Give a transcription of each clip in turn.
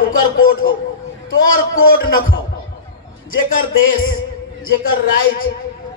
उकर कोड हो, तोर कोड न खो। जेकर देश, जेकर राज्य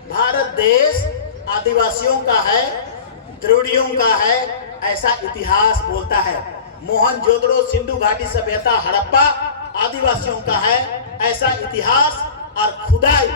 भारत देश आदिवासियों का है, द्रविड़ियों का है, ऐसा इतिहास बोलता है। मोहनजोदड़ो, सिंधु घाटी सभ्यता, हड़प्पा आदिवासियों का है, ऐसा इतिहास और खुदाई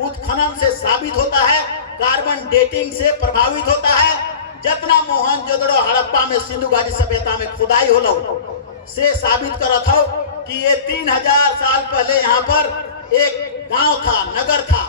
उत्खनन से साबित होता है, कार्बन डेटिंग से प्रभावित होता है। जितना मोहनजोदड़ो, हड़प्पा में, सिंधु घाटी सभ्यता में खुदाई होलो से साबित करत हो कि ये 3000 साल पहले यहाँ पर एक गांव था, नगर था,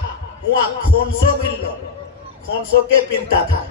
वहाँ खोनसो मिल लो, खोनसो के पिंता था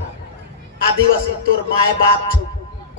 आदिवासी तोर माए बाप छू।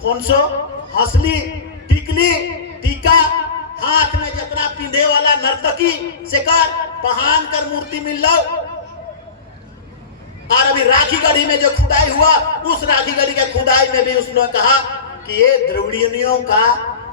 खोनसो हंसली, टिकली, टीका, हाथ में जितना पिंधे वाला नर्तकी शेकर पहान कर मूर्ति मिल लो। और अभी राखी गढ़ी में जो खुदाई हुआ, उस राखी गढ़ी के खुदाई में भी उसने कहा कि ये द्रविड़ियों का,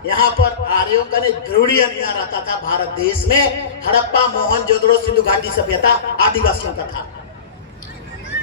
यहाँ पर आर्यों का नहीं, द्रविड़ियन यहाँ रहता था भारत देश में। हड़प्पा, मोहनजोदड़ो, सिंधु घाटी सभ्यता आदिवासियों का था।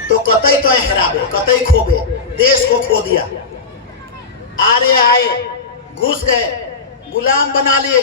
तो कतई तो हराबे, कतई खोबे, देश को खो दिया। आर्य आए, घुस गए, गुलाम बना लिए,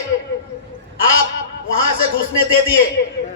आप वहां से घुसने दे दिए।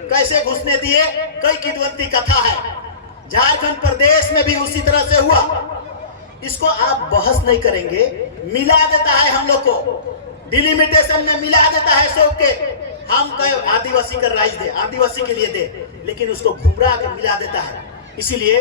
कैसे घुसने दिए? कई किदवंती कथा है। झारखंड प्रदेश में भी उसी तरह से हुआ। इसको आप बहस नहीं करेंगे, मिला देता है हम लोग को, डिलिमिटेशन में मिला देता है सब के। हम कहे आदिवासी का राइज दे, आदिवासी के लिए दे, लेकिन उसको घुमरा के मिला देता है। इसीलिए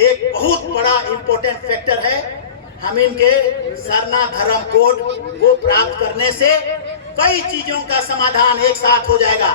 एक बहुत बड़ा इंपॉर्टेंट फैक्टर है, हम इनके सरना धर्म कोड को प्राप्त करने से कई चीजों का समाधान एक साथ हो जाएगा।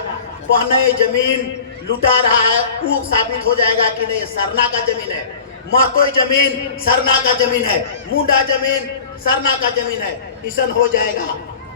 पहने जमीन लुटा रहा है, वो साबित हो जाएगा कि नहीं सरना का जमीन है। महतोई जमीन सरना का जमीन है, मुंडा जमीन सरना का जमीन है, इसन हो जाएगा।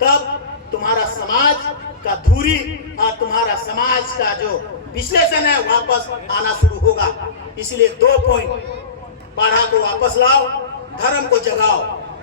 तब तुम्हारा समाज का धुरी और तुम्हारा समाज का जो विश्लेषण है वापस आना शुरू होगा। इसलिए 2 पॉइंट, पाढ़ा को वापस लाओ, धर्म को जगाओ,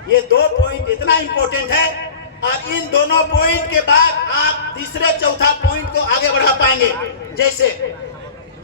ये 2 पॉइंट इतना इंपॉर्टेंट है। और इन दोनों पॉइंट के बाद आप तीसरे चौथा पॉइंट को आगे बढ़ा पाएंगे। जैसे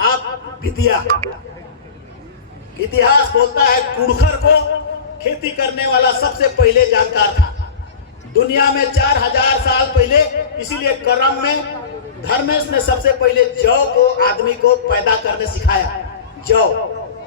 आप विद्या, इतिहास बोलता है कुड़खर को खेती करने वाला सबसे पहले जानकार था दुनिया में 4000 साल पहले। इसीलिए करम में धर्मेश ने सबसे पहले जौ को आदमी को पैदा करने सिखाया। जौ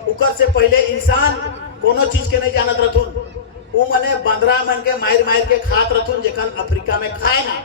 उकर से पहले इंसान कोनो चीज के नहीं जानत रहथुन, वो मने बंदरा मन के मार के खात रहथुन, जेखन अफ्रीका में खाए ना।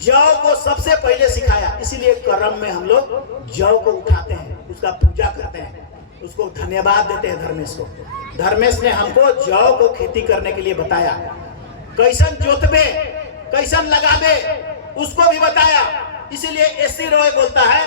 जौ को सबसे पहले सिखाया। इसीलिए करम में हम लोग जौ को उठाते हैं, उसका पूजा करते हैं, उसको धन्यवाद देते हैं धर्मेश को। धर्मेश ने हमको जौ को खेती करने के लिए बताया, कैसन जोतबे, कैसन लगाबे, उसको भी बताया। इसीलिए एसी रॉय बोलता है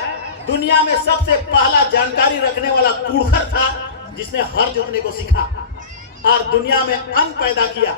दुनिया में सबसे पहला जानकारी रखने वाला कुड़खर था, जिसने हर जोतने को सीखा और दुनिया में अन्न पैदा किया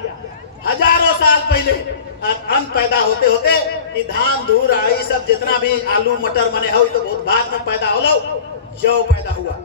हजारों साल पहले। और अन्न पैदा होते होते कि धान धूर आई सब जितना भी आलू मटर बने हो तो बहुत बाद में पैदा हो लो, जौ पैदा हुआ।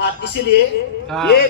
और इसीलिए ये